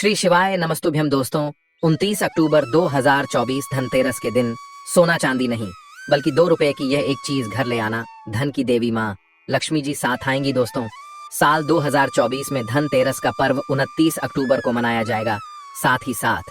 श्री शिवाय नमस्तुभ्यम दोस्तों। 29 अक्टूबर 2024 धनतेरस के दिन सोना चांदी नहीं बल्कि 2 रुपए की यह एक चीज घर ले आना, धन की देवी माँ लक्ष्मी जी साथ आएंगी दोस्तों। साल 2024 में धनतेरस का पर्व 29 अक्टूबर को मनाया जाएगा। साथ ही साथ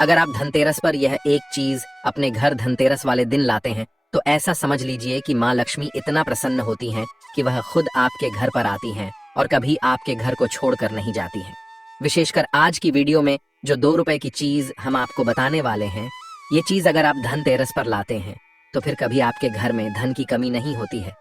अगर आप धनतेरस पर यह एक चीज अपने घर धनतेरस वाले दिन लाते हैं तो ऐसा समझ लीजिए कि माँ लक्ष्मी इतना प्रसन्न होती हैं कि वह खुद आपके घर पर आती हैं और कभी आपके घर को छोड़कर नहीं जाती हैं। विशेषकर आज की वीडियो में जो 2 रुपए की चीज हम आपको बताने वाले हैं, ये चीज अगर आप धनतेरस पर लाते हैं तो फिर कभी आपके घर में धन की कमी नहीं होती है।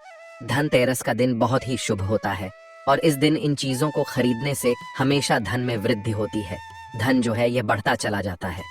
धनतेरस का दिन बहुत ही शुभ होता है और इस दिन इन चीजों को खरीदने से हमेशा धन में वृद्धि होती है। धन जो है यह बढ़ता चला जाता है।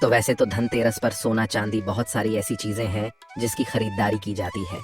तो वैसे तो धनतेरस पर सोना चांदी बहुत सारी ऐसी चीजें हैं जिसकी खरीदारी की जाती है,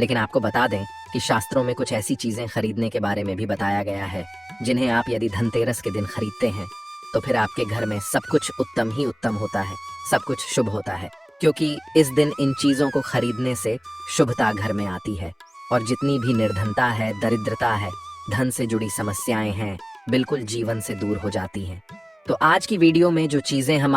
लेकिन आपको बता दें कि शास्त्रों में कुछ ऐसी चीजें खरीदने के बारे में भी बताया गया है जिन्हें आप यदि धनतेरस के दिन खरीदते हैं तो फिर आपके घर में सब कुछ उत्तम ही उत्तम होता है, सब कुछ शुभ होता है, क्योंकि इस दिन इन चीजों को खरीदने से शुभता घर में आती है और जितनी भी निर्धनता है, दरिद्रता है, धन से जुड़ी समस्याएं हैं, बिल्कुल जीवन से दूर हो जाती हैं। तो आज की वीडियो में जो चीजें हम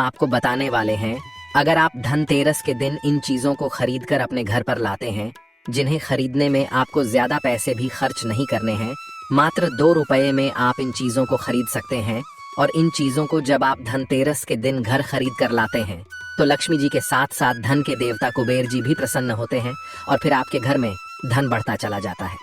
आपको बताने वाले हैं, अगर आप धनतेरस के दिन इन चीजों को खरीद कर अपने घर पर लाते हैं, जिन्हें खरीदने में आपको ज्यादा पैसे भी खर्च नहीं करने हैं, मात्र 2 रुपए में आप इन चीजों को खरीद सकते हैं। और इन चीजों को जब आप धनतेरस के दिन घर खरीद कर लाते हैं तो लक्ष्मी जी के साथ साथ धन के देवता कुबेर जी भी प्रसन्न होते हैं और फिर आपके घर में धन बढ़ता चला जाता है।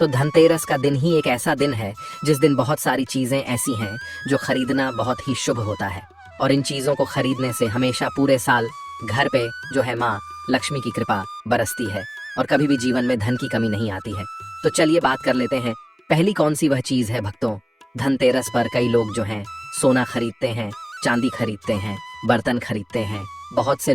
तो धनतेरस का दिन ही एक ऐसा दिन है जिस दिन बहुत सारी चीजें ऐसी हैं जो खरीदना बहुत ही शुभ होता है और इन चीजों को खरीदने से हमेशा पूरे साल घर पे जो है माँ लक्ष्मी की कृपा बरसती है और कभी भी जीवन में धन की कमी नहीं आती है। तो चलिए बात कर लेते हैं, पहली कौन सी वह चीज है भक्तों। धनतेरस पर कई लोग जो हैं सोना खरीदते हैं, चांदी खरीदते हैं, बर्तन खरीदते हैं, बहुत से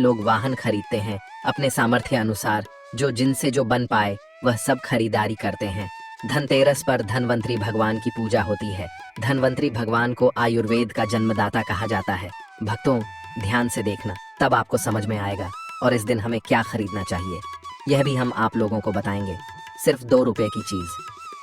लोग वाहन खरीदते हैं, अपने सामर्थ्य अनुसार जो जिनसे जो बन पाए वह सब खरीदारी करते हैं। धनतेरस पर धनवंतरी भगवान की पूजा होती है। धनवंतरी भगवान को आयुर्वेद का जन्मदाता कहा जाता है। भक्तों ध्यान से देखना, तब आपको समझ में आएगा और इस दिन हमें क्या खरीदना चाहिए यह भी हम आप लोगों को बताएंगे। सिर्फ 2 रुपए की चीज।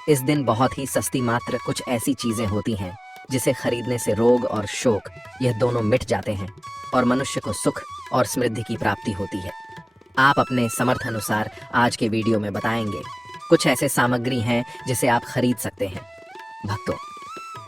इस दिन बहुत ही सस्ती मात्र कुछ ऐसी चीजें होती हैं जिसे खरीदने से रोग और शोक यह दोनों मिट जाते हैं और मनुष्य को सुख और समृद्धि की प्राप्ति होती है। आप अपने समर्थ अनुसार आज के वीडियो में बताएंगे कुछ ऐसे सामग्री हैं जिसे आप खरीद सकते हैं। भक्तों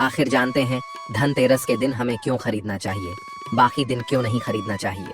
आखिर जानते हैं धनतेरस के दिन हमें क्यों खरीदना चाहिए, बाकी दिन क्यों नहीं खरीदना चाहिए।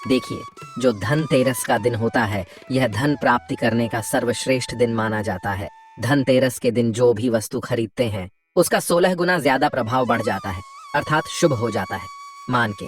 देखिए, जो धनतेरस का दिन होता है यह धन प्राप्ति करने का सर्वश्रेष्ठ दिन माना जाता है। धनतेरस के दिन जो भी वस्तु खरीदते हैं उसका 16 गुना ज्यादा प्रभाव बढ़ जाता है, अर्थात शुभ हो जाता है। मान के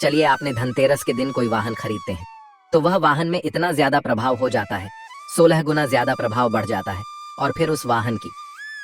चलिए आपने धनतेरस के दिन कोई वाहन खरीदते हैं तो वह वाहन में इतना ज्यादा प्रभाव हो जाता है, 16 गुना ज्यादा प्रभाव बढ़ जाता है और फिर उस वाहन की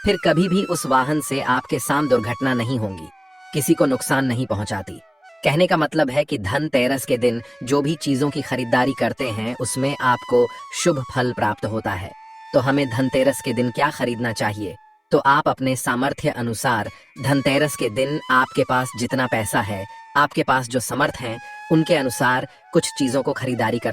फिर कभी भी उस वाहन से आपके साथ दुर्घटना नहीं होंगी, किसी को नुकसान नहीं पहुंचाती। कहने का मतलब है कि धनतेरस के दिन जो भी चीजों की खरीदारी करते हैं उसमें आपको शुभ फल प्राप्त होता है। तो हमें धनतेरस के दिन क्या खरीदना चाहिए, तो आप अपने सामर्थ्य अनुसार धनतेरस के दिन आपके पास जितना पैसा है, आपके पास जो समर्थ हैं, उनके अनुसार कुछ चीजों को खरीदारी कर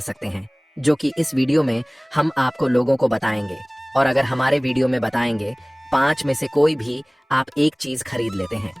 सकते हैं, जो कि इस वीडियो में हम आपको लोगों को बताएंगे। और अगर हमारे वीडियो में बताएंगे 5 में से कोई भी आप एक चीज खरीद लेते हैं,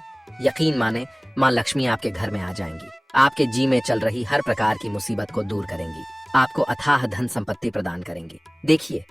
यकीन माने माँ लक्ष्मी आपके घर में आ जाएंगी, आपके जी में चल रही हर प्रकार की मुसीबत को दूर करेंगी, आपको अथाह धन संपत्ति प्रदान करेंगी। देखिए,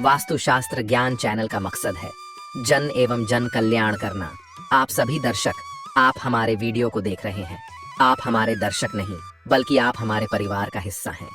वास्तुशास्त्र ज्ञान चैनल का मकसद है जन एवं जन कल्याण करना। आप सभी दर्शक, आप हमारे वीडियो को देख रहे हैं, आप हमारे दर्शक नहीं बल्कि आप हमारे परिवार का हिस्सा हैं।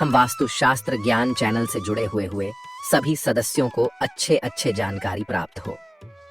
हम वास्तुशास्त्र ज्ञान चैनल से जुड़े हुए सभी सदस्यों को अच्छे जानकारी प्राप्त हो।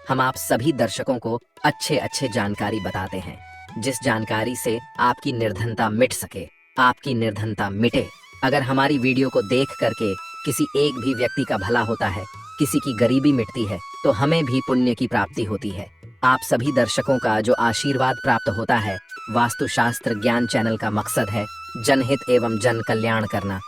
हम आप सभी दर्शकों को अच्छे जानकारी बताते हैं, जिस जानकारी से आपकी निर्धनता मिट सके, आपकी निर्धनता मिटे। अगर हमारी वीडियो को देख करके किसी एक भी व्यक्ति का भला होता है, किसी की गरीबी मिटती है, तो हमें भी पुण्य की प्राप्ति होती है। आप सभी दर्शकों का जो आशीर्वाद प्राप्त होता है, वास्तुशास्त्र ज्ञान चैनल का मकसद है जनहित एवं जन कल्याण करना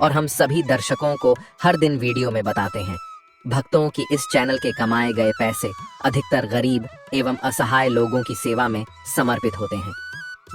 और हम सभी दर्शकों को हर दिन वीडियो में बताते हैं। भक्तों की इस चैनल के कमाए गए पैसे अधिकतर गरीब एवं असहाय लोगों की सेवा में समर्पित होते हैं,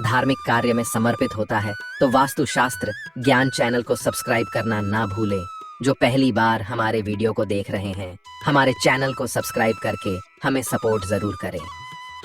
धार्मिक कार्य में समर्पित होता है। तो वास्तुशास्त्र ज्ञान चैनल को सब्सक्राइब करना ना भूलें। जो पहली बार हमारे वीडियो को देख रहे हैं, हमारे चैनल को सब्सक्राइब करके हमें सपोर्ट जरूर करें,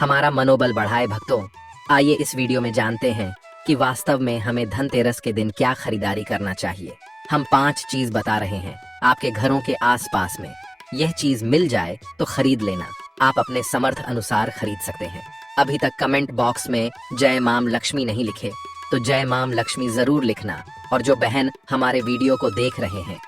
हमारा मनोबल बढ़ाए भक्तों। आइए इस वीडियो में जानते हैं कि वास्तव में हमें धनतेरस के दिन क्या खरीदारी करना चाहिए। हम 5 चीज बता रहे हैं। आपके घरों के आसपास में यह चीज मिल जाए तो खरीद लेना। आप अपने समर्थ अनुसार खरीद सकते हैं। अभी तक कमेंट बॉक्स में जय माम लक्ष्मी नहीं लिखे तो जय माम लक्ष्मी जरूर लिखना। और जो बहन हमारे वीडियो को देख रहे हैं,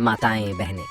माताएं बहनें,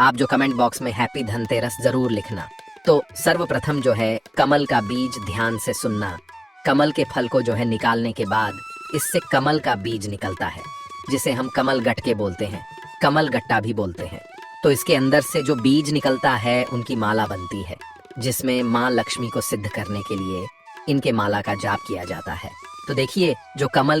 आप जो कमेंट बॉक्स में हैप्पी धनतेरस जरूर लिखना। तो सर्वप्रथम जो है कमल का बीज ध्यान से सुनना। कमल के फल को जो है निकालने के बाद इससे कमल का बीज निकलता है, जिसे हम कमल गट्टे बोलते हैं, कमल गट्टा भी बोलते हैं। तो इसके अंदर से जो बीज निकलता है उनकी माला बनती है, जिसमें माँ लक्ष्मी को सिद्ध करने के लिए इनके माला का जाप किया जाता है। तो देखिए, जो कमल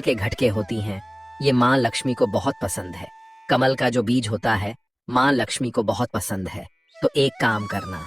के घटके होती हैं ये माँ लक्ष्मी को बहुत पसंद है। कमल का जो बीज होता है माँ लक्ष्मी को बहुत पसंद है। तो एक काम करना,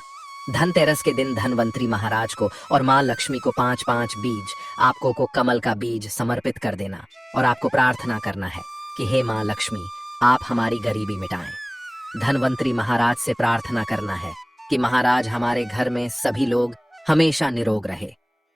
धनतेरस के दिन धनवंतरी महाराज को और माँ लक्ष्मी को 5-5 बीज आपको को कमल का बीज समर्पित कर देना। और आपको प्रार्थना करना है कि हे माँ लक्ष्मी, आप हमारी गरीबी मिटाएं। धनवंतरी महाराज से प्रार्थना करना है कि महाराज हमारे घर में सभी लोग हमेशा निरोग रहे,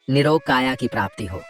निरोग काया की प्राप्ति हो।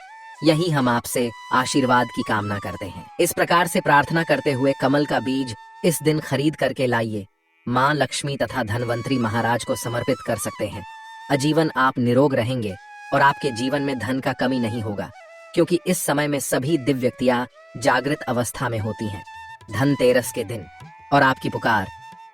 यही हम आपसे आशीर्वाद की कामना करते हैं। इस प्रकार से प्रार्थना करते हुए कमल का बीज इस दिन खरीद करके लाइए। माँ लक्ष्मी तथा धनवंतरी महाराज को समर्पित कर सकते हैं। आजीवन आप निरोग रहेंगे और आपके जीवन में धन का कमी नहीं होगा, क्योंकि इस समय में सभी दिव्य व्यक्तियां जागृत अवस्था में होती हैं धनतेरस के दिन, और आपकी पुकार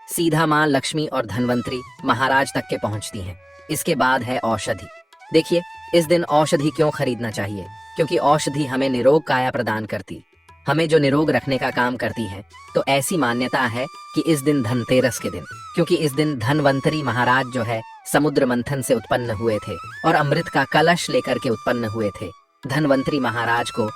सीधा माँ लक्ष्मी और धनवंतरी महाराज तक के पहुंचती हैं। इसके बाद है औषधि। देखिए, इस दिन औषधि क्यों खरीदना चाहिए? क्योंकि औषधि हमें निरोग काया प्रदान करती, हमें जो निरोग रखने का काम करती है। तो ऐसी मान्यता है कि इस दिन धनतेरस के दिन, क्योंकि इस दिन धनवंतरी महाराज जो है समुद्र मंथन से उत्पन्न हुए थे और अमृत का कलश लेकर के उत्पन्न हुए थे। धनवंतरी महाराज को,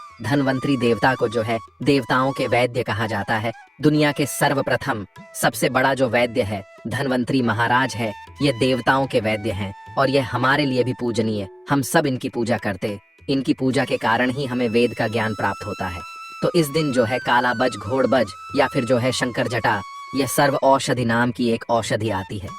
धनवंतरी देवता को जो है देवताओं के वैद्य कहा जाता है। दुनिया के सर्वप्रथम सबसे बड़ा जो वैद्य है धनवंतरी महाराज है। ये देवताओं के वैद्य हैं और ये हमारे लिए भी पूजनीय। हम सब इनकी पूजा करते, इनकी पूजा के कारण ही हमें वेद का ज्ञान प्राप्त होता है। तो इस दिन जो है काला बज, घोड़ बज या फिर जो है शंकर जटा, यह सर्व औषधि नाम की एक औषधि आती है।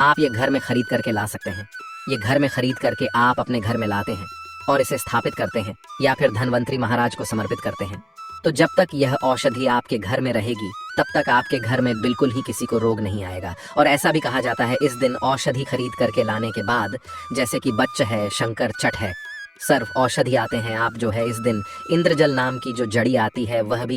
आप ये घर में खरीद करके ला सकते हैं। ये घर में खरीद करके आप अपने घर में लाते हैं और इसे स्थापित करते हैं या फिर धनवंतरी महाराज को समर्पित करते हैं। तो जब तक यह औषधि आपके घर में रहेगी तब तक आपके घर में बिल्कुल ही किसी को रोग नहीं आएगा। और ऐसा भी कहा जाता है इस दिन औषधि खरीद करके लाने के बाद, जैसे कि बच्च है, शंकर चट है, सर्व औषधि आते हैं, आप जो है इस दिन इंद्रजल नाम की जो जड़ी आती है वह भी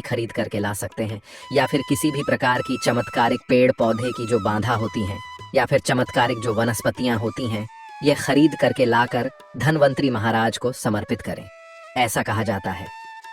खरीद करके ला सकते हैं। या फिर किसी भी प्रकार की चमत्कारिक पेड़ पौधे की जो बाधा होती हैं या फिर चमत्कारिक जो वनस्पतियां होती हैं, ये खरीद करके लाकर धनवंतरी महाराज को समर्पित करें। ऐसा कहा जाता है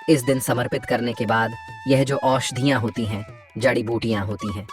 इस दिन समर्पित करने के बाद यह जो औषधियां होती हैं, जड़ी बूटियां होती हैं,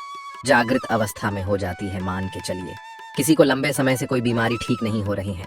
जागृत अवस्था में हो जाती है। मान के चलिए किसी को लंबे समय से कोई बीमारी ठीक नहीं हो रही है,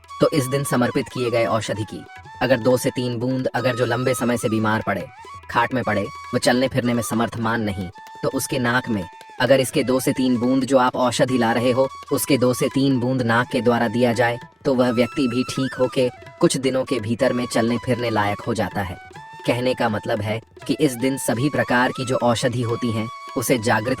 तो इस दिन समर्पित किए गए औषधि की अगर 2 से 3 बूंद, अगर जो लंबे समय से बीमार पड़े, खाट में पड़े, वो चलने फिरने में समर्थमान नहीं, तो उसके नाक में अगर इसके 2 से 3 बूंद जो आप औषधि ला रहे हो उसके 2 से 3 बूंद नाक के द्वारा दिया जाए तो वह व्यक्ति भी ठीक होके कुछ दिनों के भीतर में चलने फिरने लायक हो जाता है। कहने का मतलब है कि इस दिन सभी प्रकार की जो औषधि होती हैं उसे जागृत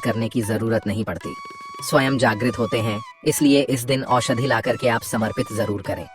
करने की जरूरत नहीं पड़ती, स्वयं जागृत होते हैं। इसलिए इस दिन औषधि ला करके आप समर्पित जरूर करें।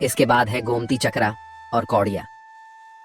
इसके बाद है गोमती चक्रा और कौड़िया।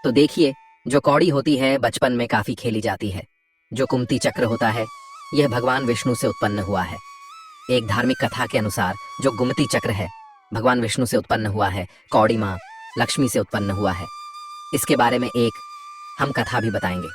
तो देखिए, जो कौड़ी होती है बचपन में काफी खेली जाती है। जो कुमती चक्र होता है यह भगवान विष्णु से उत्पन्न हुआ है। एक धार्मिक कथा के अनुसार जो गुमती चक्र है भगवान विष्णु से उत्पन्न हुआ है, कौड़ी माँ लक्ष्मी से उत्पन्न हुआ है। इसके बारे में एक हम कथा भी बताएंगे।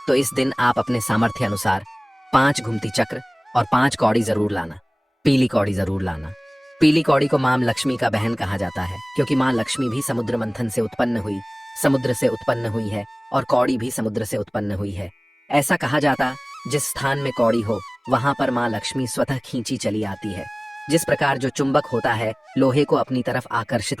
तो इस दिन आप अपने सामर्थ्य अनुसार 5 घुमती चक्र और 5 कौड़ी जरूर लाना। पीली कौड़ी जरूर लाना। पीली कौड़ी को मां लक्ष्मी का बहन कहा जाता है, क्योंकि मां लक्ष्मी भी समुद्र मंथन से उत्पन्न हुई, समुद्र से उत्पन्न हुई है और कौड़ी भी समुद्र से उत्पन्न हुई है। ऐसा कहा जाता जिस स्थान में कौड़ी हो वहां पर मां लक्ष्मी स्वतः खींची चली आती है। जिस प्रकार जो चुंबक होता है लोहे को अपनी तरफ आकर्षित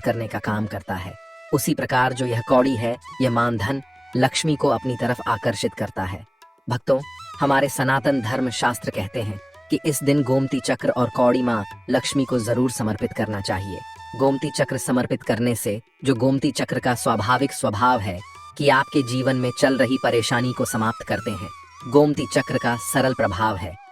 करने का काम करता है, उसी प्रकार जो यह कौड़ी है यह मान धन लक्ष्मी को अपनी तरफ आकर्षित करता है। भक्तों, हमारे सनातन धर्म शास्त्र कहते हैं कि इस दिन गोमती चक्र और कौड़ी माँ लक्ष्मी को जरूर समर्पित करना चाहिए। गोमती चक्र समर्पित करने से जो गोमती चक्र का स्वाभाविक स्वभाव है कि आपके जीवन में चल रही परेशानी को समाप्त करते हैं। गोमती चक्र का सरल प्रभाव है,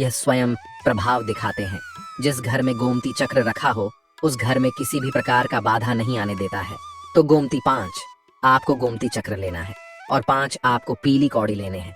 यह स्वयं प्रभाव दिखाते हैं। जिस घर में गोमती चक्र रखा हो उस घर में किसी भी प्रकार का बाधा नहीं आने देता है। तो गोमती 5 आपको गोमती चक्र लेना है और 5 आपको पीली कौड़ी लेने हैं।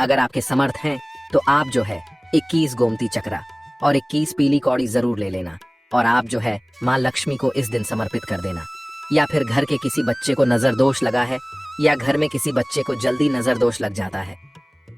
अगर आपके समर्थ हैं तो आप जो है 21 गोमती चक्रा और 21 पीली कौड़ी जरूर ले लेना और आप जो है माँ लक्ष्मी को इस दिन समर्पित कर देना। या फिर घर के किसी बच्चे को नजर दोष लगा है या घर में किसी बच्चे को जल्दी नजर दोष लग जाता है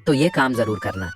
तो ये काम जरूर करना।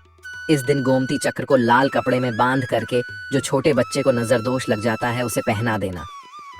इस दिन गोमती चक्र को लाल कपड़े में बांध करके जो छोटे बच्चे को नजर दोष लग जाता है उसे पहना देना।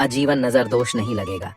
आजीवन नजर दोष नहीं लगेगा।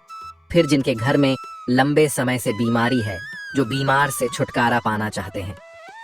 फिर जिनके घर में लंबे समय से बीमारी है, जो बीमार से छुटकारा पाना चाहते हैं,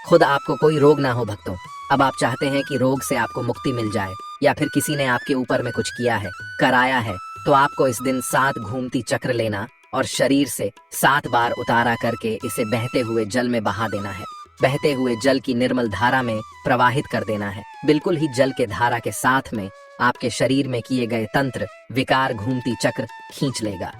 खुद आपको कोई रोग ना हो भक्तों, अब आप चाहते हैं कि रोग से आपको मुक्ति मिल जाए या फिर किसी ने आपके ऊपर में कुछ किया है, कराया है, तो आपको इस दिन 7 घूमती चक्र लेना और शरीर से 7 बार उतारा करके इसे बहते हुए जल में बहा देना है। बहते हुए जल की निर्मल धारा में प्रवाहित कर देना है। बिल्कुल ही जल के धारा के साथ में आपके शरीर में किए गए तंत्र विकार घूमती चक्र खींच लेगा,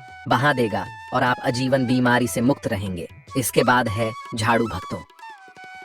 बहा देगा और आप आजीवन बीमारी से मुक्त रहेंगे। इसके बाद है झाड़ू भक्तों।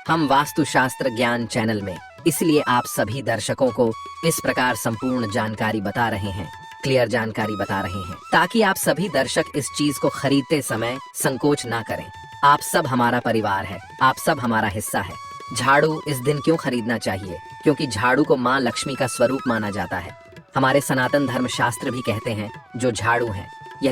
हम वास्तुशास्त्र ज्ञान चैनल में इसलिए आप सभी दर्शकों को इस प्रकार संपूर्ण जानकारी बता रहे हैं, क्लियर जानकारी बता रहे हैं, ताकि आप सभी दर्शक इस चीज को खरीदते समय संकोच ना करें। आप सब हमारा परिवार है, आप सब हमारा हिस्सा है। झाड़ू इस दिन क्यों खरीदना चाहिए? क्योंकि झाड़ू को माँ लक्ष्मी का स्वरूप माना जाता है। हमारे सनातन धर्म शास्त्र भी कहते हैं जो झाड़ू है यह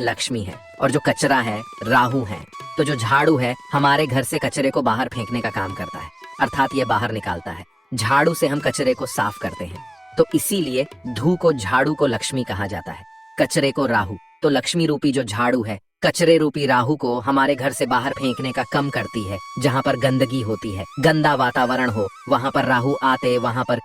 लक्ष्मी है और जो कचरा है राहु है। तो जो झाड़ू है हमारे घर से कचरे को बाहर फेंकने का काम करता है, अर्थात ये बाहर निकालता है। झाड़ू से हम कचरे को साफ करते हैं, तो इसीलिए धू को झाड़ू को लक्ष्मी कहा जाता है, कचरे को राहु। तो लक्ष्मी रूपी जो झाड़ू है कचरे रूपी राहु को हमारे घर से बाहर फेंकने का कम करती है। जहाँ पर गंदगी होती है, गंदा वातावरण हो, वहाँ पर राहु आते, वहाँ पर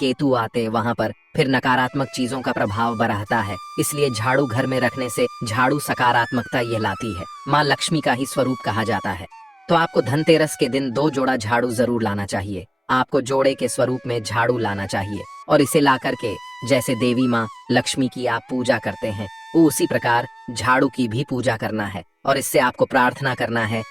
केतु आते, वहाँ पर फिर नकारात्मक चीजों का प्रभाव बढ़ता है। इसलिए झाड़ू घर में रखने से झाड़ू सकारात्मकता ये लाती है। माँ लक्ष्मी का ही स्वरूप कहा जाता है। तो आपको धनतेरस के दिन 2 जोड़ा झाड़ू जरूर लाना चाहिए। आपको जोड़े के स्वरूप में झाड़ू लाना चाहिए और इसे ला करके जैसे देवी माँ लक्ष्मी की आप पूजा करते हैं उसी प्रकार झाड़ू की भी पूजा करना है और इससे आपको प्रार्थना करना है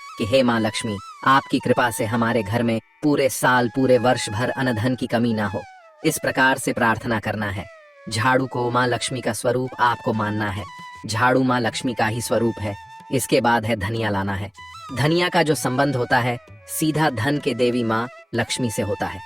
कि हे माँ लक्ष्मी, आपकी कृपा से हमारे घर में पूरे साल पूरे वर्ष भर अन्न की कमी ना हो। इस प्रकार से प्रार्थना करना है। झाड़ू को माँ लक्ष्मी का स्वरूप आपको मानना है। झाड़ू माँ लक्ष्मी का ही स्वरूप है। इसके बाद है धनिया लाना है। धनिया का जो संबंध होता है सीधा धन के देवी माँ लक्ष्मी से होता है।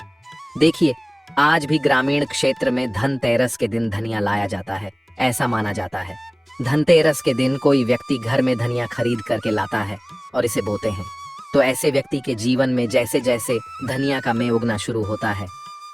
देखिए, आज भी ग्रामीण क्षेत्र में धनतेरस के दिन धनिया लाया जाता है, ऐसा माना जाता है। धनतेरस के दिन कोई व्यक्ति घर में धनिया खरीद करके लाता है और इसे बोते हैं, तो ऐसे व्यक्ति के जीवन में जैसे जैसे धनिया का में उगना शुरू होता है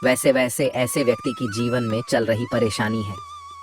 वैसे वैसे ऐसे व्यक्ति की जीवन में चल रही परेशानी है,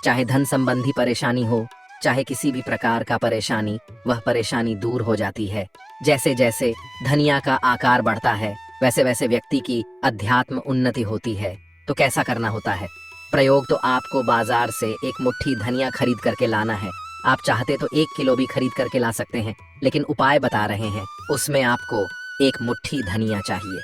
चाहे धन संबंधी परेशानी हो, चाहे किसी भी प्रकार का परेशानी, वह परेशानी दूर हो जाती है। जैसे जैसे धनिया का आकार बढ़ता है वैसे वैसे व्यक्ति की अध्यात्म उन्नति होती है। तो कैसा करना होता है? प्रयोग तो आपको बाजार से 1 मुट्ठी धनिया खरीद करके लाना है। आप चाहते तो 1 किलो भी खरीद करके ला सकते हैं, लेकिन उपाय बता रहे हैं। उसमें आपको 1 मुट्ठी धनिया चाहिए।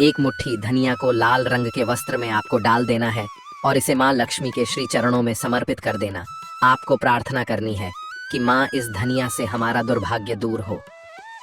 1 मुट्ठी धनिया को लाल रंग के वस्त्र में आपको डाल देना है और इसे माँ लक्ष्मी के श्री चरणों में समर्पित कर देना। आपको प्रार्थना करनी है कि माँ इस धनिया से हमारा दुर्भाग्य दूर हो।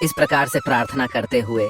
इस प्रकार से प्रार्थना करते हुए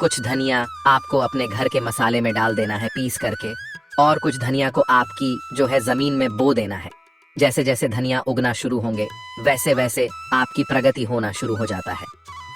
कुछ धनिया आपको अपने घर के मसाले में डाल देना है पीस करके, और कुछ धनिया को आपकी जो है जमीन में बो देना है। जैसे जैसे धनिया उगना शुरू होंगे वैसे वैसे आपकी प्रगति होना शुरू हो जाता है।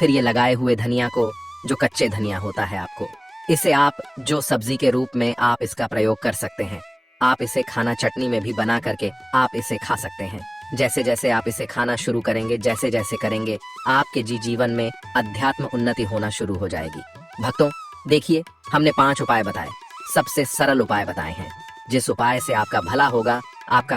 फिर ये लगाए हुए धनिया को, जो कच्चे धनिया होता है, आपको इसे आप जो सब्जी के रूप में आप इसका प्रयोग कर सकते हैं। आप इसे खाना चटनी में भी बना करके आप इसे खा सकते हैं। जैसे जैसे आप इसे खाना शुरू करेंगे, जैसे जैसे करेंगे, आपके जीवन में अध्यात्म उन्नति होना शुरू हो जाएगी। भक्तों, देखिए, हमने 5 उपाय बताए, सबसे सरल उपाय बताए हैं। जिस उपाय से आपका भला होगा, आपका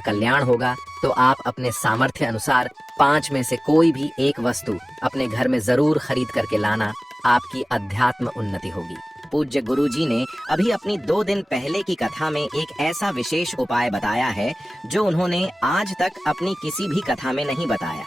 कल्याण होगा, तो आप अपने सामर्थ्य अनुसार 5 में से कोई भी एक वस्तु अपने घर में जरूर खरीद करके लाना। आपकी अध्यात्म उन्नति होगी। पूज्य गुरुजी ने अभी अपनी 2 दिन पहले की कथा में एक ऐसा विशेष उपाय बताया है जो उन्होंने आज तक अपनी किसी भी कथा में नहीं बताया।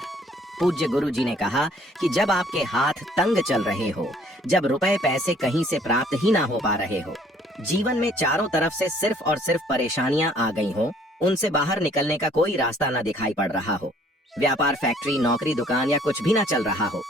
पूज्य गुरुजी ने कहा कि जब आपके हाथ तंग चल रहे हो, जब रुपए पैसे कहीं से प्राप्त ही ना हो पा रहे हो, जीवन में चारों तरफ से सिर्फ और सिर्फ परेशानियां आ गई हो, उनसे बाहर निकलने का कोई रास्ता ना दिखाई पड़ रहा हो, व्यापार, फैक्ट्री, नौकरी, दुकान या कुछ भी ना चल रहा हो,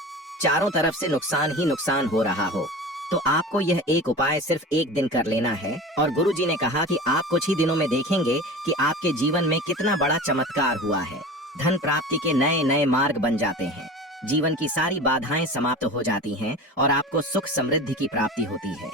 चारों तरफ से नुकसान ही नुकसान हो रहा हो, तो आपको यह एक उपाय सिर्फ 1 दिन कर लेना है। और गुरुजी ने कहा कि आप कुछ ही दिनों में देखेंगे कि आपके जीवन में कितना बड़ा चमत्कार हुआ है। धन प्राप्ति के नए नए मार्ग बन जाते हैं। जीवन की सारी बाधाएं समाप्त हो जाती हैं और आपको सुख समृद्धि की प्राप्ति होती है।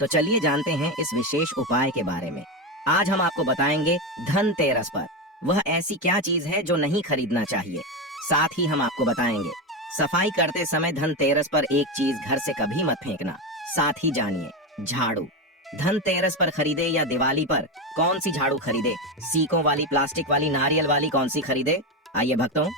तो चलिए जानते हैं इस विशेष उपाय के बारे में। आज हम आपको बताएंगे धनतेरस पर वह ऐसी क्या चीज है जो नहीं खरीदना चाहिए। साथ ही हम आपको बताएंगे सफाई करते समय धनतेरस पर एक चीज घर से कभी मत फेंकना। साथ ही जानिए झाड़ू धनतेरस पर खरीदे या दिवाली पर कौन सी झाड़ू खरीदे, सीकों वाली, प्लास्टिक वाली, नारियल वाली, कौन सी खरीदे। आइए भक्तों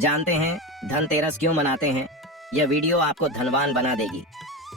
जानते हैं धनतेरस क्यों मनाते हैं। यह वीडियो आपको धनवान बना देगी।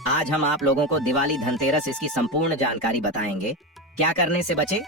आज हम आप लोगों को दिवाली, धनतेरस, इसकी संपूर्ण जानकारी बताएंगे। क्या करने से बचे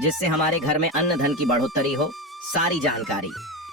जिससे हमारे घर में अन्न धन की बढ़ोतरी हो, सारी जानकारी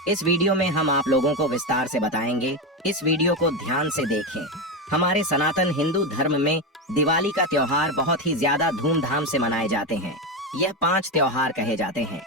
इस वीडियो में हम आप लोगों को विस्तार से बताएंगे। इस वीडियो को ध्यान से देखें। हमारे सनातन हिंदू धर्म में दिवाली का त्योहार बहुत ही ज्यादा धूमधाम से मनाए जाते हैं। यह 5 त्योहार कहे जाते हैं।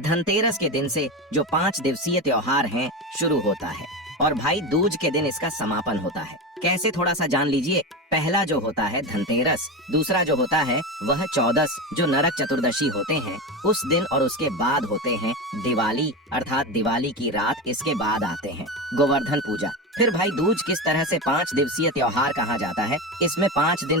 धनतेरस के दिन से जो 5 दिवसीय त्योहार हैं शुरू होता है और भाई दूज के दिन इसका समापन होता है। कैसे, थोड़ा सा जान लीजिए। पहला जो होता है धनतेरस, दूसरा जो होता है वह चौदस जो नरक चतुर्दशी होते हैं उस दिन, और उसके बाद होते हैं दिवाली अर्थात दिवाली की रात। इसके बाद आते हैं गोवर्धन पूजा। फिर भाई दूज किस तरह से 5 दिवसीय त्योहार कहा जाता है, इसमें 5 दिन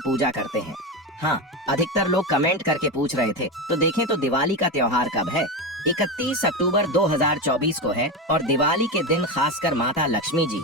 पूजा करते हैं। हाँ, अधिकतर लोग कमेंट करके पूछ रहे थे, तो देखें तो दिवाली का त्योहार कब है। 31 अक्टूबर 2024 को है और दिवाली के दिन खासकर माता लक्ष्मी जी,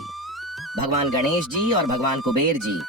भगवान गणेश जी और भगवान कुबेर जी,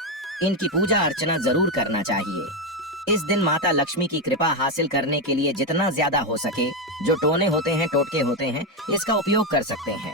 इनकी पूजा अर्चना जरूर करना चाहिए। इस दिन माता लक्ष्मी की कृपा हासिल करने के लिए जितना ज्यादा हो सके जो टोने होते हैं, टोटके होते हैं, इसका उपयोग कर सकते हैं।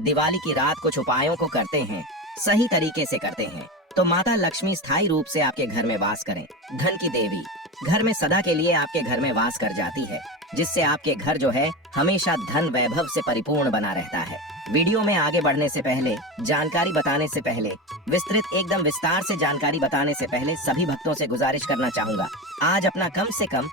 दिवाली की रात कुछ उपायों को करते हैं, सही तरीके से करते हैं तो माता लक्ष्मी स्थायी रूप से आपके घर में वास करें। धन की देवी घर में सदा के लिए आपके घर में वास कर जाती है, जिससे आपके घर जो है हमेशा धन वैभव से परिपूर्ण बना रहता है। वीडियो में आगे बढ़ने से पहले, जानकारी बताने से पहले, विस्तृत एकदम विस्तार से जानकारी बताने से पहले सभी भक्तों से गुजारिश करना चाहूंगा, आज अपना कम से कम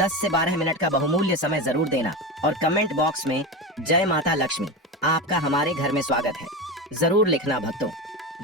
10 से 12 मिनट का बहुमूल्य समय जरूर देना और कमेंट बॉक्स में जय माता लक्ष्मी, आपका हमारे घर में स्वागत है जरूर लिखना भक्तों।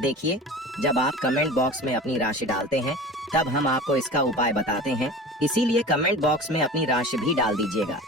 देखिए, जब आप कमेंट बॉक्स में अपनी राशि डालते हैं तब हम आपको इसका उपाय बताते हैं, इसीलिए कमेंट बॉक्स में अपनी राशि भी डाल दीजिएगा।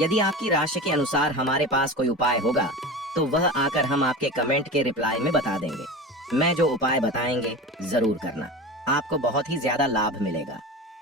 यदि आपकी राशि के अनुसार हमारे पास कोई उपाय होगा तो वह आकर हम आपके कमेंट के रिप्लाई में बता देंगे। मैं जो उपाय बताएंगे जरूर करना, आपको बहुत ही ज्यादा लाभ मिलेगा।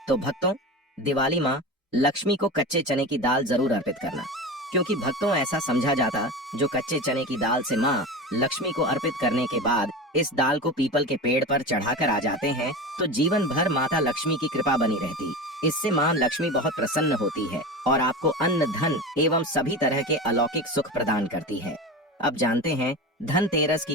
तो भक्तों, दिवाली माँ लक्ष्मी को कच्चे चने की दाल जरूर अर्पित करना, क्योंकि भक्तों ऐसा समझा जाता जो कच्चे चने की दाल से माँ लक्ष्मी को अर्पित करने के बाद इस दाल को पीपल के पेड़ पर चढ़ाकर आ जाते हैं तो जीवन भर माता लक्ष्मी की कृपा बनी रहती। इससे माँ लक्ष्मी बहुत प्रसन्न होती है और आपको अन्न, धन एवं सभी तरह के अलौकिक सुख प्रदान करती है। अब जानते हैं धनतेरस की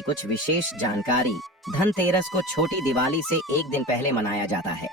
कुछ विशेष जानकारी। धनतेरस को छोटी दिवाली से एक दिन पहले मनाया जाता है।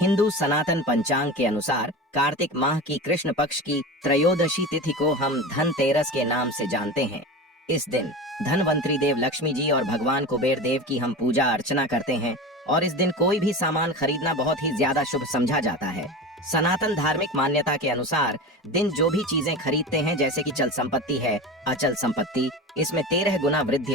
हिंदू सनातन पंचांग के अनुसार कार्तिक माह की कृष्ण पक्ष की त्रयोदशी तिथि को हम धनतेरस के नाम से जानते हैं। इस दिन धनवंतरी देव लक्ष्मी जी और भगवान कुबेर देव की हम पूजा अर्चना करते हैं और इस दिन कोई भी सामान खरीदना बहुत ही ज्यादा शुभ समझा जाता है। सनातन धार्मिक मान्यता के अनुसार दिन जो भी चीजें खरीदते हैं, जैसे कि चल संपत्ति है, अचल संपत्ति, इसमें 13 गुना वृद्धि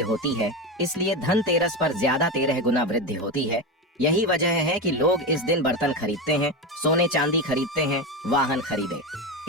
होती है। इसलिए धनतेरस पर ज्यादा 13 गुना वृद्धि होती है। यही वजह है कि लोग इस दिन बर्तन खरीदते हैं, सोने चांदी खरीदते हैं, वाहन खरीदे।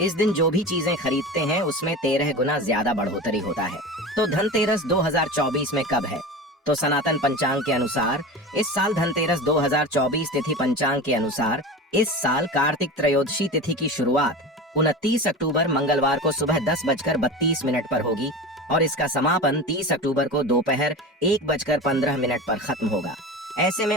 इस दिन जो भी चीजें खरीदते हैं उसमें 13 गुना ज्यादा बढ़ोतरी होता है। तो धनतेरस 2024 में कब है? तो सनातन पंचांग के अनुसार इस साल धनतेरस 2024 तिथि पंचांग के अनुसार इस साल कार्तिक त्रयोदशी तिथि की शुरुआत 29 अक्टूबर मंगलवार को सुबह 10:32 पर होगी और इसका समापन 30 अक्टूबर को दोपहर 1:15 पर खत्म होगा। ऐसे में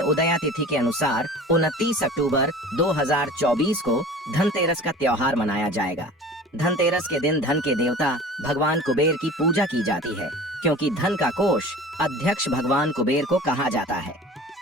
उदया तिथि के अनुसार 29 अक्टूबर 2024 को धनतेरस का त्योहार मनाया जाएगा। धनतेरस के दिन धन के देवता भगवान कुबेर की पूजा की जाती है, क्योंकि धन का कोष अध्यक्ष भगवान कुबेर को कहा जाता है।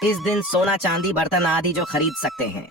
इस दिन सोना चांदी बर्तन आदि जो खरीद सकते हैं।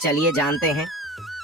चलिए जानते हैं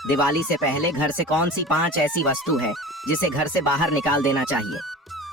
दिवाली से पहले घर से कौन सी 5 ऐसी वस्तु है जिसे घर से बाहर निकाल देना चाहिए,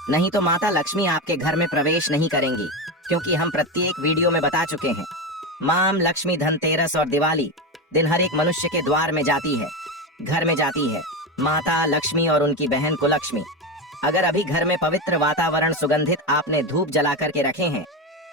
नहीं तो माता लक्ष्मी आपके घर में प्रवेश नहीं करेंगी। क्योंकि हम प्रत्येक वीडियो में बता चुके हैं, मां लक्ष्मी धनतेरस और दिवाली दिन हर एक मनुष्य के द्वार में जाती है, घर में जाती है माता लक्ष्मी और उनकी बहन कुलक्ष्मी। अगर अभी घर में पवित्र वातावरण सुगंधित आपने धूप जला करके रखे हैं,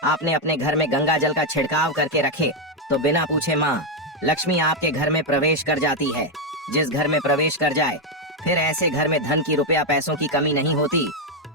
आपने अपने घर में गंगा जल का छिड़काव करके रखे, तो बिना पूछे माँ लक्ष्मी आपके घर में प्रवेश कर जाती है। जिस घर में प्रवेश कर जाए फिर ऐसे घर में धन की, रुपया पैसों की कमी नहीं होती।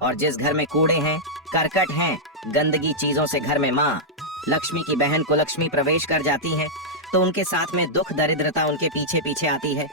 और जिस घर में कूड़े हैं, करकट हैं, गंदगी चीजों से घर में माँ लक्ष्मी की बहन को लक्ष्मी प्रवेश कर जाती है तो उनके साथ में दुख दरिद्रता उनके पीछे पीछे आती है।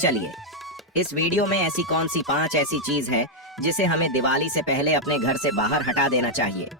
चलिए इस वीडियो में ऐसी कौन सी 5 ऐसी चीज है जिसे हमें दिवाली से पहले अपने घर से बाहर हटा देना चाहिए।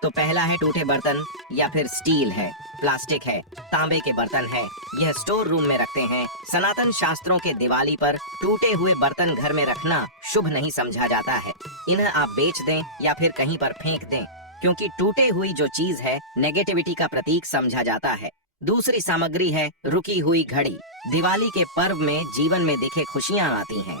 तो पहला है टूटे बर्तन, या फिर स्टील है, प्लास्टिक है, तांबे के बर्तन है, यह स्टोर रूम में रखते हैं। सनातन शास्त्रों के दिवाली पर टूटे हुए बर्तन घर में रखना शुभ नहीं समझा जाता है। इन्हें आप बेच दें या फिर कहीं पर फेंक दें, क्योंकि टूटे हुई जो चीज है नेगेटिविटी का प्रतीक समझा जाता है। दूसरी सामग्री है रुकी हुई घड़ी। दिवाली के पर्व में जीवन में दिखे खुशियाँ आती हैं।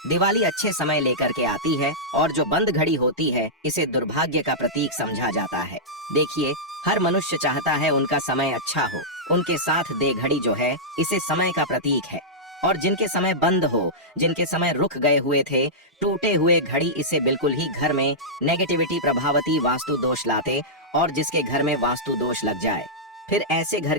दिवाली अच्छे समय लेकर के आती है और जो बंद घड़ी होती है इसे दुर्भाग्य का प्रतीक समझा जाता है। देखिए, हर मनुष्य चाहता है उनका समय अच्छा हो, उनके साथ दे घड़ी जो है इसे समय का प्रतीक है। और जिनके समय बंद हो, जिनके समय रुक गए हुए थे, टूटे हुए घड़ी इसे बिल्कुल ही घर में नेगेटिविटी प्रभावती वास्तु दोष लाते, और जिसके घर में वास्तु दोष लग जाए फिर ऐसे घर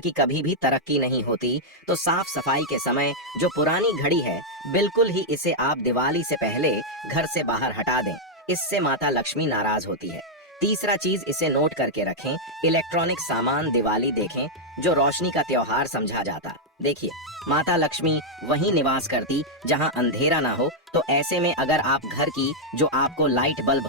की कभी भी तरक्की नहीं होती। तो साफ सफाई के समय जो पुरानी घड़ी है बिल्कुल ही इसे आप दिवाली से पहले घर से बाहर हटा दें, इससे माता लक्ष्मी नाराज होती है। तीसरा चीज इसे नोट करके रखें, इलेक्ट्रॉनिक सामान दिवाली देखें जो रोशनी का त्योहार समझा जाता। देखिए, माता लक्ष्मी वहीं निवास करती जहां अंधेरा ना हो, तो ऐसे में अगर आप घर की जो आपको लाइट बल्ब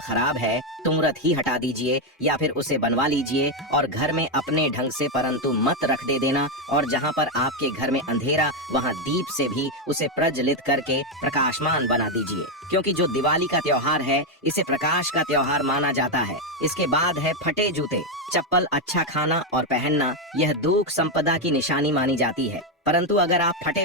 खराब है तुरंत ही हटा दीजिए या फिर उसे बनवा लीजिए और घर में अपने ढंग से परंतु मत रख दे देना। और जहां पर आपके घर में अंधेरा वहां दीप से भी उसे प्रज्वलित करके प्रकाशमान बना दीजिए, क्योंकि जो दिवाली का त्योहार है इसे प्रकाश का त्योहार माना जाता है। इसके बाद है फटे जूते, चप्पल अच्छा खाना और पहनना, यह दुख संपदा की निशानी मानी जाती है। परंतु अगर आप फटे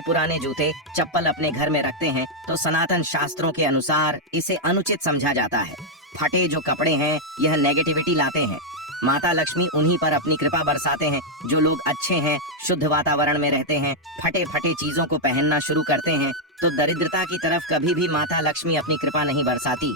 पुराने जूते चप्पल अपने घर में रखते हैं तो सनातन शास्त्रों के अनुसार इसे अनुचित समझा जाता है। फटे जो कपड़े हैं यह नेगेटिविटी लाते हैं। माता लक्ष्मी उन्हीं पर अपनी कृपा बरसाते हैं जो लोग अच्छे हैं, शुद्ध वातावरण में रहते हैं, फटे फटे चीजों को पहनना शुरू करते हैं तो दरिद्रता की तरफ कभी भी माता लक्ष्मी अपनी कृपा नहीं बरसाती।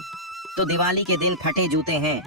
तो दिवाली के दिन फटे जूते हैं,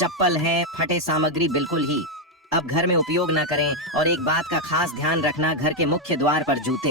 चप्पल है, फटे सामग्री बिल्कुल ही अब घर में उपयोग न करें। और एक बात का खास ध्यान रखना, घर के मुख्य द्वार पर जूते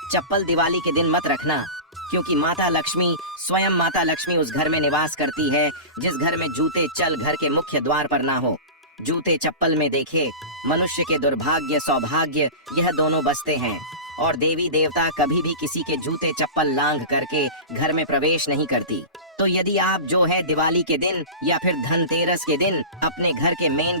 चप्पल दिवाली के दिन मत रखना, क्योंकि माता लक्ष्मी स्वयं माता लक्ष्मी उस घर में निवास करती है जिस घर में जूते चल घर के मुख्य द्वार पर ना हो। जूते चप्पल में देखे मनुष्य के दुर्भाग्य सौभाग्य यह दोनों बसते हैं, और देवी देवता कभी भी किसी के जूते चप्पल लांघ करके घर में प्रवेश नहीं करती। तो यदि आप जो है दिवाली के दिन या फिर धनतेरस के दिन अपने घर के मेन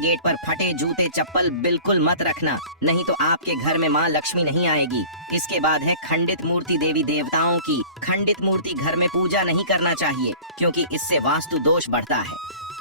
गेट पर फटे जूते चप्पल बिल्कुल मत रखना, नहीं तो आपके घर में माँ लक्ष्मी नहीं आएगी। इसके बाद है खंडित मूर्ति देवी देवताओं की। खंडित मूर्ति घर में पूजा नहीं करना चाहिए, क्योंकि इससे वास्तु दोष बढ़ता है।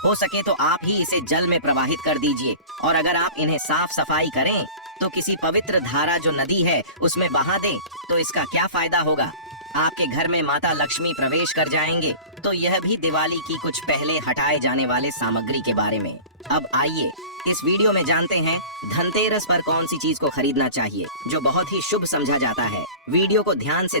हो सके तो आप ही इसे जल में प्रवाहित कर दीजिए, और अगर आप इन्हें साफ सफाई करें तो किसी पवित्र धारा जो नदी है उसमें बहा दें, तो इसका क्या फायदा होगा, आपके घर में माता लक्ष्मी प्रवेश कर जाएंगे। तो यह भी दिवाली की कुछ पहले हटाए जाने वाले सामग्री के बारे में। अब आइए इस वीडियो में जानते हैं धनतेरस पर कौन सी चीज को खरीदना चाहिए जो बहुत ही शुभ समझा जाता है। वीडियो को ध्यान से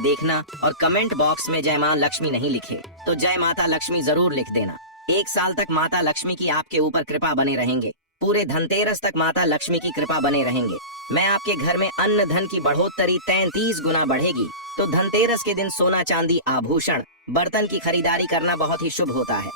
देखना और कमेंट बॉक्स में जय मां लक्ष्मी नहीं लिखे तो जय माता लक्ष्मी जरूर लिख देना। 1 साल तक माता लक्ष्मी की आपके ऊपर कृपा बने रहेंगे। पूरे धनतेरस तक माता लक्ष्मी की कृपा बने रहेंगे। मैं आपके घर में अन्न धन की बढ़ोतरी 33 गुना बढ़ेगी। तो धनतेरस के दिन सोना चांदी आभूषण बर्तन की खरीदारी करना बहुत ही शुभ होता है।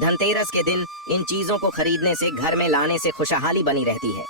धनतेरस के दिन इन चीजों को खरीदने से घर में लाने से खुशहाली बनी रहती है।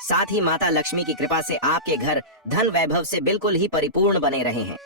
साथ ही माता लक्ष्मी की कृपा से आपके घर धन वैभव से बिल्कुल ही परिपूर्ण बने रहे हैं।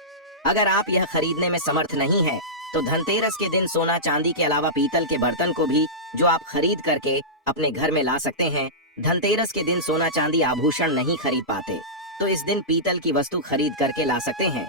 अगर आप यह खरीदने में समर्थ नहीं है तो धनतेरस के दिन सोना चांदी के अलावा पीतल के बर्तन को भी जो आप खरीद करके अपने घर में ला सकते हैं। धनतेरस के दिन सोना चांदी आभूषण नहीं खरीद पाते तो इस दिन पीतल की वस्तु खरीद करके ला सकते हैं।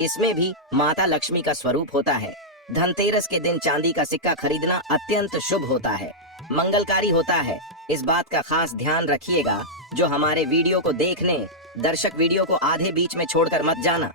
इसमें भी माता लक्ष्मी का स्वरूप होता है। धनतेरस के दिन चांदी का सिक्का खरीदना अत्यंत शुभ होता है, मंगलकारी होता है। इस बात का खास ध्यान रखिएगा। जो हमारे वीडियो को देखने दर्शक वीडियो को आधे बीच में छोड़कर मत जाना।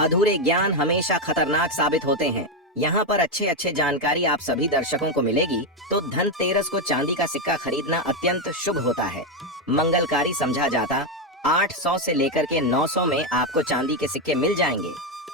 अधूरे ज्ञान हमेशा खतरनाक साबित होते हैं। यहाँ पर अच्छे जानकारी आप सभी दर्शकों को मिलेगी। तो धनतेरस को चांदी का सिक्का खरीदना अत्यंत शुभ होता है, मंगलकारी समझा जाता। 800 से लेकर के 900 में आपको चांदी के सिक्के मिल जाएंगे।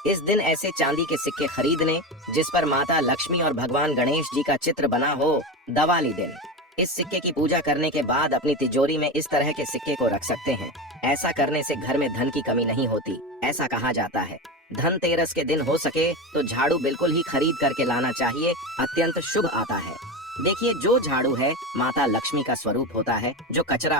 इस दिन ऐसे चांदी के सिक्के खरीदने जिस पर माता लक्ष्मी और भगवान गणेश जी का चित्र बना हो। दिवाली दिन इस सिक्के की पूजा करने के बाद अपनी तिजोरी में इस तरह के सिक्के को रख सकते हैं। ऐसा करने से घर में धन की कमी नहीं होती, ऐसा कहा जाता है। धनतेरस के दिन हो सके तो झाड़ू बिल्कुल ही खरीद करके लाना चाहिए, अत्यंत शुभ आता है। देखिए, जो झाड़ू है माता लक्ष्मी का स्वरूप होता है, जो कचरा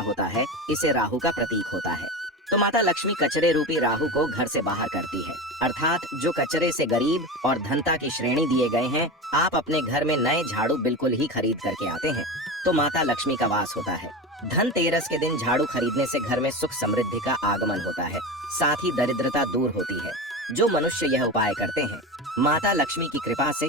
होता है इसे राहु का प्रतीक होता है। तो माता लक्ष्मी कचरे रूपी राहु को घर से बाहर करती है, अर्थात जो कचरे से गरीब और धनता की श्रेणी दिए गए हैं, आप अपने घर में नए झाड़ू बिल्कुल ही खरीद करके आते हैं तो माता लक्ष्मी का वास होता है। धनतेरस के दिन झाड़ू खरीदने से घर में सुख समृद्धि का आगमन होता है, साथ ही दरिद्रता दूर होती है। जो मनुष्य यह उपाय करते हैं, माता लक्ष्मी की कृपा से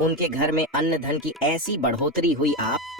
उनके घर में अन्न धन की ऐसी बढ़ोतरी हुई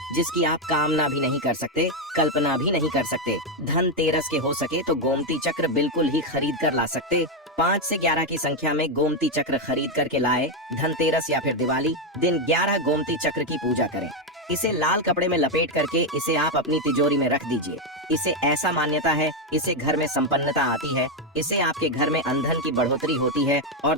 जिसकी आप कामना भी नहीं कर सकते, कल्पना भी नहीं कर सकते। धनतेरस के हो सके तो गोमती चक्र बिल्कुल ही खरीद कर ला सकते। 5 से 11 की संख्या में गोमती चक्र खरीद करके लाए। धनतेरस या फिर दिवाली दिन 11 गोमती चक्र की पूजा करें। इसे लाल कपड़े में लपेट करके इसे आप अपनी तिजोरी में रख दीजिए। इसे ऐसा मान्यता है, इसे घर में संपन्नता आती है, इसे आपके घर में अंधन की बढ़ोतरी होती है और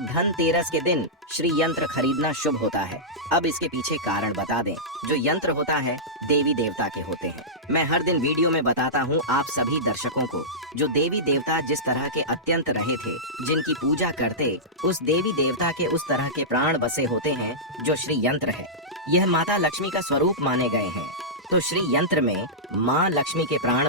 धनतेरस के दिन श्री यंत्र खरीदना शुभ होता है। अब इसके पीछे कारण बता दें। जो यंत्र होता है देवी देवता के होते हैं। मैं हर दिन वीडियो में बताता हूँ आप सभी दर्शकों को, जो देवी देवता जिस तरह के अत्यंत रहे थे, जिनकी पूजा करते उस देवी देवता के उस तरह के प्राण बसे होते हैं जो श्री यंत्र है। यह माता लक्ष्मी का स्वरूप माने गए हैं। तो श्री यंत्र में माँ लक्ष्मी के प्राण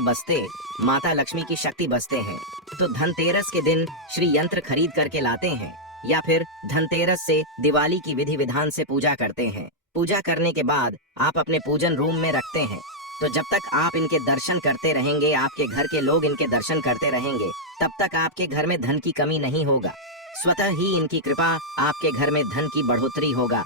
बसते, माता लक्ष्मी की शक्ति बसते हैं। तो धनतेरस के दिन श्री यंत्र खरीद करके लाते हैं या फिर धनतेरस से दिवाली की विधि विधान से पूजा करते हैं। पूजा करने के बाद आप अपने पूजन रूम में रखते हैं। तो जब तक आप इनके दर्शन करते रहेंगे, आपके घर के लोग इनके दर्शन करते रहेंगे, तब तक आपके घर में धन की कमी नहीं होगा। स्वतः ही इनकी कृपा आपके घर में धन की बढ़ोतरी होगा,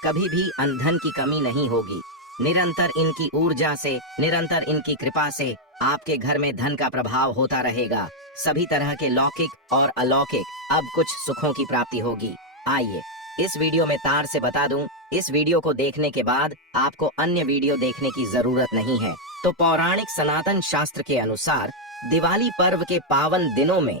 कभी भी अनधन की कमी नहीं होगी। निरंतर इनकी ऊर्जा से, निरंतर इनकी कृपा से आपके घर में धन का प्रभाव होता रहेगा। सभी तरह के लौकिक और अलौकिक अब कुछ सुखों की प्राप्ति होगी। आइए इस वीडियो में तार से बता दूं, इस वीडियो को देखने के बाद आपको अन्य वीडियो देखने की जरूरत नहीं है। तो पौराणिक सनातन शास्त्र के अनुसार दिवाली पर्व के पावन दिनों में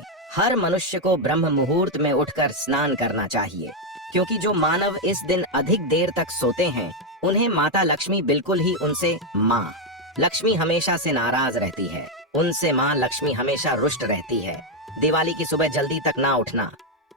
हर मनुष्य को ब्रह्म मुहूर्त में उठकर स्नान करना चाहिए, क्योंकि जो मानव इस दिन अधिक देर तक सोते हैं उन्हें माता लक्ष्मी बिल्कुल ही उनसे माँ लक्ष्मी हमेशा से नाराज रहती है, उनसे माँ लक्ष्मी हमेशा रुष्ट रहती है। दिवाली की सुबह जल्दी तक ना उठना,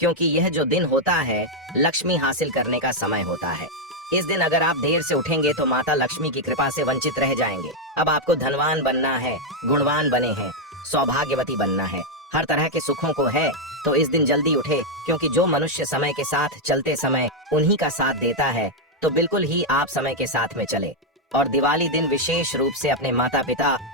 क्योंकि यह जो दिन होता है लक्ष्मी हासिल करने का समय होता है। इस दिन अगर आप देर से उठेंगे तो माता लक्ष्मी की कृपा से वंचित रह जाएंगे। अब आपको धनवान बनना है, गुणवान बने हैं, सौभाग्यवती बनना है, हर तरह के सुखों को है, तो इस दिन जल्दी उठे, क्योंकि जो मनुष्य समय के साथ चलते समय उन्हीं का साथ देता है, तो बिल्कुल ही आप समय के साथ में चले। और दिवाली दिन विशेष रूप से अपने माता पिता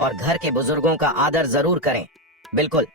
और घर के बुजुर्गों का आदर जरूर करें। बिल्कुल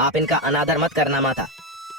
आप इनका अनादर मत करना। माता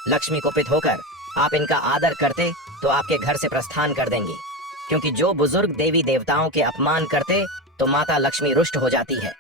लक्ष्मी को पित होकर आप इनका आदर करते तो आपके घर से प्रस्थान कर देंगी, क्योंकि जो बुजुर्ग देवी देवताओं के अपमान करते तो माता लक्ष्मी रुष्ट हो जाती है।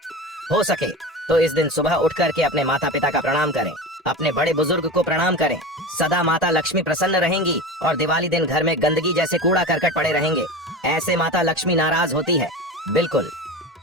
हो सके तो इस दिन सुबह उठ करके अपने माता पिता का प्रणाम करें, अपने बड़े बुजुर्ग को प्रणाम करें। सदा माता लक्ष्मी प्रसन्न रहेंगी और दिवाली दिन घर में गंदगी जैसे कूड़ा करकट पड़े रहेंगे, ऐसे माता लक्ष्मी नाराज होती है। बिल्कुल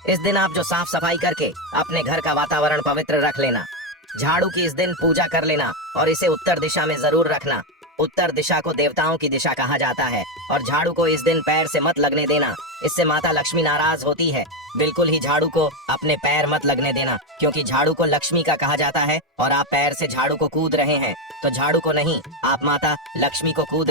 इस दिन आप जो साफ सफाई करके अपने घर का वातावरण पवित्र रख लेना, झाड़ू की इस दिन पूजा कर लेना और इसे उत्तर दिशा में जरूर रखना। उत्तर दिशा को देवताओं की दिशा कहा जाता है और झाड़ू को इस दिन पैर से मत लगने देना, इससे माता लक्ष्मी नाराज होती है। बिल्कुल ही झाड़ू को अपने पैर मत लगने देना, क्योंकि झाड़ू को लक्ष्मी का कहा जाता है और आप पैर से झाड़ू को कूद रहे हैं, तो झाड़ू को नहीं, आप माता लक्ष्मी को कूद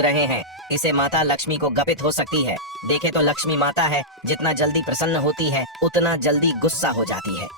रहे हैं। इसे माता लक्ष्मी को गपित हो सकती है। देखे तो लक्ष्मी माता है, जितना जल्दी प्रसन्न होती है उतना जल्दी गुस्सा हो जाती है।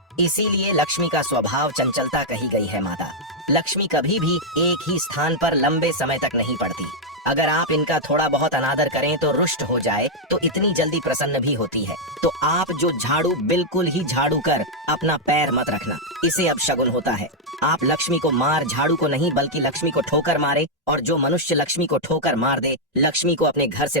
इसीलिए लक्ष्मी का स्वभाव चंचलता कही गई है। माता लक्ष्मी कभी भी एक ही स्थान पर लंबे समय तक नहीं पड़ती। अगर आप इनका थोड़ा बहुत अनादर करें तो रुष्ट हो जाए तो इतनी जल्दी प्रसन्न भी होती है। तो आप जो झाड़ू बिल्कुल ही झाड़ू कर अपना पैर मत रखना, इसे अब शगुन होता है। आप लक्ष्मी को मार झाड़ू को नहीं बल्कि लक्ष्मी को ठोकर मारे, और जो मनुष्य लक्ष्मी को ठोकर मार दे, लक्ष्मी को अपने घर से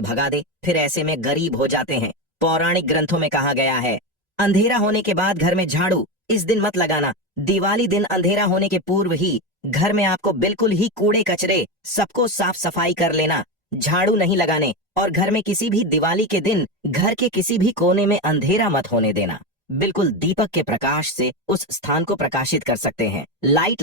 भगा दे, फिर ऐसे में गरीब हो जाते हैं। पौराणिक ग्रंथों में कहा गया है, अंधेरा होने के बाद घर में झाड़ू इस दिन मत लगाना। दिवाली दिन अंधेरा होने के पूर्व ही घर में आपको बिल्कुल ही कूड़े कचरे सबको साफ सफाई कर लेना, झाड़ू नहीं लगाने। और घर में किसी भी दिवाली के दिन घर के किसी भी कोने में अंधेरा मत होने देना। बिल्कुल दीपक के प्रकाश से उस स्थान को प्रकाशित कर सकते हैं, लाइट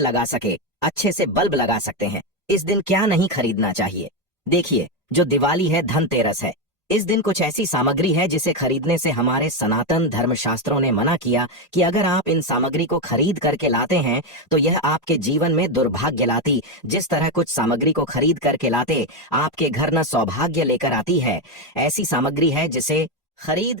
लगा सके, अच्छे से बल्ब लगा सकते हैं। इस दिन क्या नहीं खरीदना चाहिए। देखिए, जो दिवाली है धनतेरस है, इस दिन कुछ ऐसी सामग्री है जिसे खरीदने से हमारे सनातन धर्मशास्त्रों ने मना किया कि अगर आप इन सामग्री को खरीद करके लाते हैं तो यह आपके जीवन में दुर्भाग्य लाती। जिस तरह कुछ सामग्री को खरीद करके लाते आपके घर न सौभाग्य लेकर आती है, ऐसी सामग्री है जिसे खरीद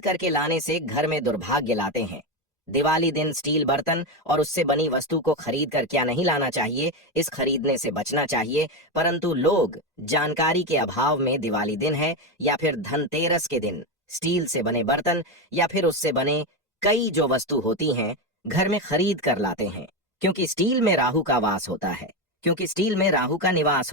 करके लाने से घर में दुर्भाग्य लाते हैं। दिवाली दिन स्टील बर्तन और उससे बनी वस्तु को खरीद कर क्या नहीं लाना चाहिए, इस खरीदने से बचना चाहिए। परंतु लोग जानकारी के अभाव में दिवाली दिन है या फिर धनतेरस के दिन स्टील से बने बर्तन या फिर उससे बने कई जो वस्तु होती हैं घर में खरीद कर लाते हैं, क्योंकि स्टील में राहु का वास होता है, क्योंकि स्टील में राहु का निवास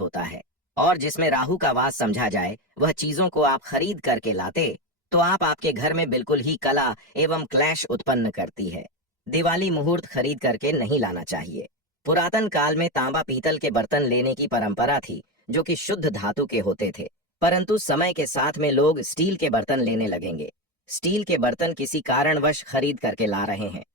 होता है। और जिसमें राहु का वास समझा जाए वह चीजों को आप खरीद करके लाते तो आपके घर में बिल्कुल ही कला एवं क्लैश उत्पन्न करती है। दिवाली मुहूर्त खरीद करके नहीं लाना चाहिए। पुरातन काल में तांबा पीतल के बर्तन लेने की परंपरा थी जो कि शुद्ध धातु के होते थे, परंतु समय के साथ में लोग स्टील के बर्तन लेने लगेंगे। स्टील के बर्तन किसी कारणवश खरीद करके ला रहे हैं,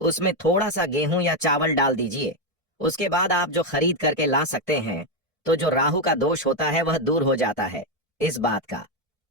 उसमें थोड़ा सा गेहूं या चावल डाल दीजिए, उसके बाद आप जो खरीद करके ला सकते हैं तो जो राहु का दोष होता है वह दूर हो जाता है। इस बात का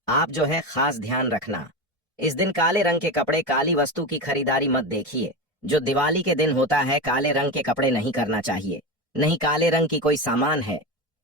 आप जो है खास ध्यान रखना। इस दिन काले रंग के कपड़े, काली वस्तु की खरीदारी मत देखिए। जो दिवाली के दिन होता है काले रंग के कपड़े नहीं करना चाहिए, नहीं काले रंग की कोई सामान है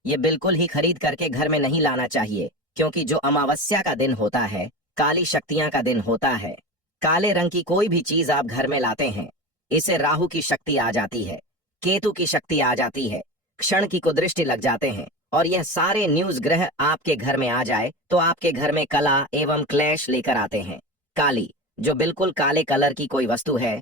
ये बिल्कुल ही खरीद करके घर में नहीं लाना चाहिए, क्योंकि जो अमावस्या का दिन होता है, काली शक्तियां का दिन होता है, काले रंग की कोई भी चीज आप घर में लाते हैं इससे राहु की शक्ति आ जाती है, केतु की शक्ति आ जाती है, क्षण की कुदृष्टि लग जाते हैं और यह सारे न्यूज ग्रह आपके घर में आ जाए तो आपके घर में कला एवं क्लेश लेकर आते हैं। काली, जो बिल्कुल काले कलर की कोई वस्तु है,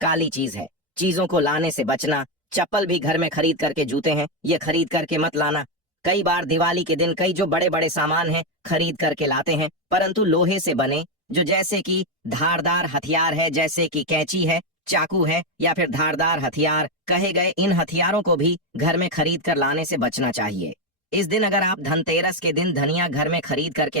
काली चीज है, चीजों को लाने से बचना। चप्पल भी घर में खरीद करके, जूते हैं ये खरीद करके मत लाना। कई बार दिवाली के दिन कई जो बड़े बड़े सामान हैं खरीद करके लाते हैं, परंतु लोहे से बने जो जैसे कि धारदार हथियार है, जैसे कि कैंची है, चाकू है या फिर धारदार हथियार कहे गए, इन हथियारों को भी घर में खरीद कर लाने से बचना चाहिए। इस दिन अगर आप धनतेरस के दिन धनिया घर में खरीद करके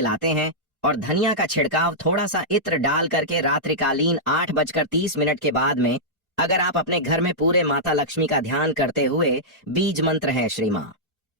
लाते हैं और धनिया का छिड़काव थोड़ा सा इत्र डाल करके रात्रिकालीन 8:30 के बाद में अगर आप अपने घर में पूरे माता लक्ष्मी का ध्यान करते हुए, बीज मंत्र है श्री मां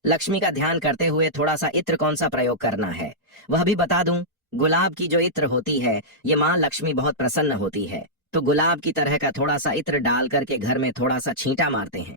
लक्ष्मी का ध्यान करते हुए थोड़ा सा इत्र कौन सा प्रयोग करना है वह भी बता दूं। गुलाब की जो इत्र होती है ये माँ लक्ष्मी बहुत प्रसन्न होती है, तो गुलाब की तरह का थोड़ा सा इत्र डाल करके घर में थोड़ा सा छींटा मारते हैं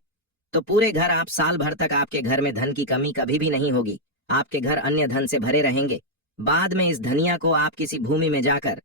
तो पूरे घर, आप साल भर तक आपके घर में धन की कमी कभी भी नहीं होगी, आपके घर अन्य धन से भरे रहेंगे। बाद में इस धनिया को आप किसी भूमि में जाकर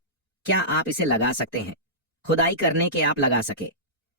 क्या आप इसे लगा सकते हैं, खुदाई करने के आप लगा सके।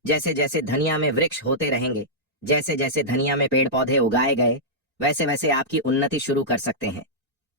जैसे जैसे धनिया में वृक्ष होते रहेंगे, जैसे जैसे धनिया में पेड़ पौधे उगाए गए, वैसे वैसे आपकी उन्नति शुरू कर सकते हैं।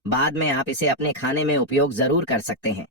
बाद में आप इसे अपने खाने में उपयोग जरूर कर सकते हैं।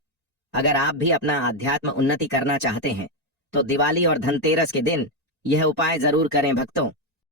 अगर आप भी अपना आध्यात्म उन्नति करना चाहते हैं तो दिवाली और धनतेरस के दिन यह उपाय जरूर करें भक्तों।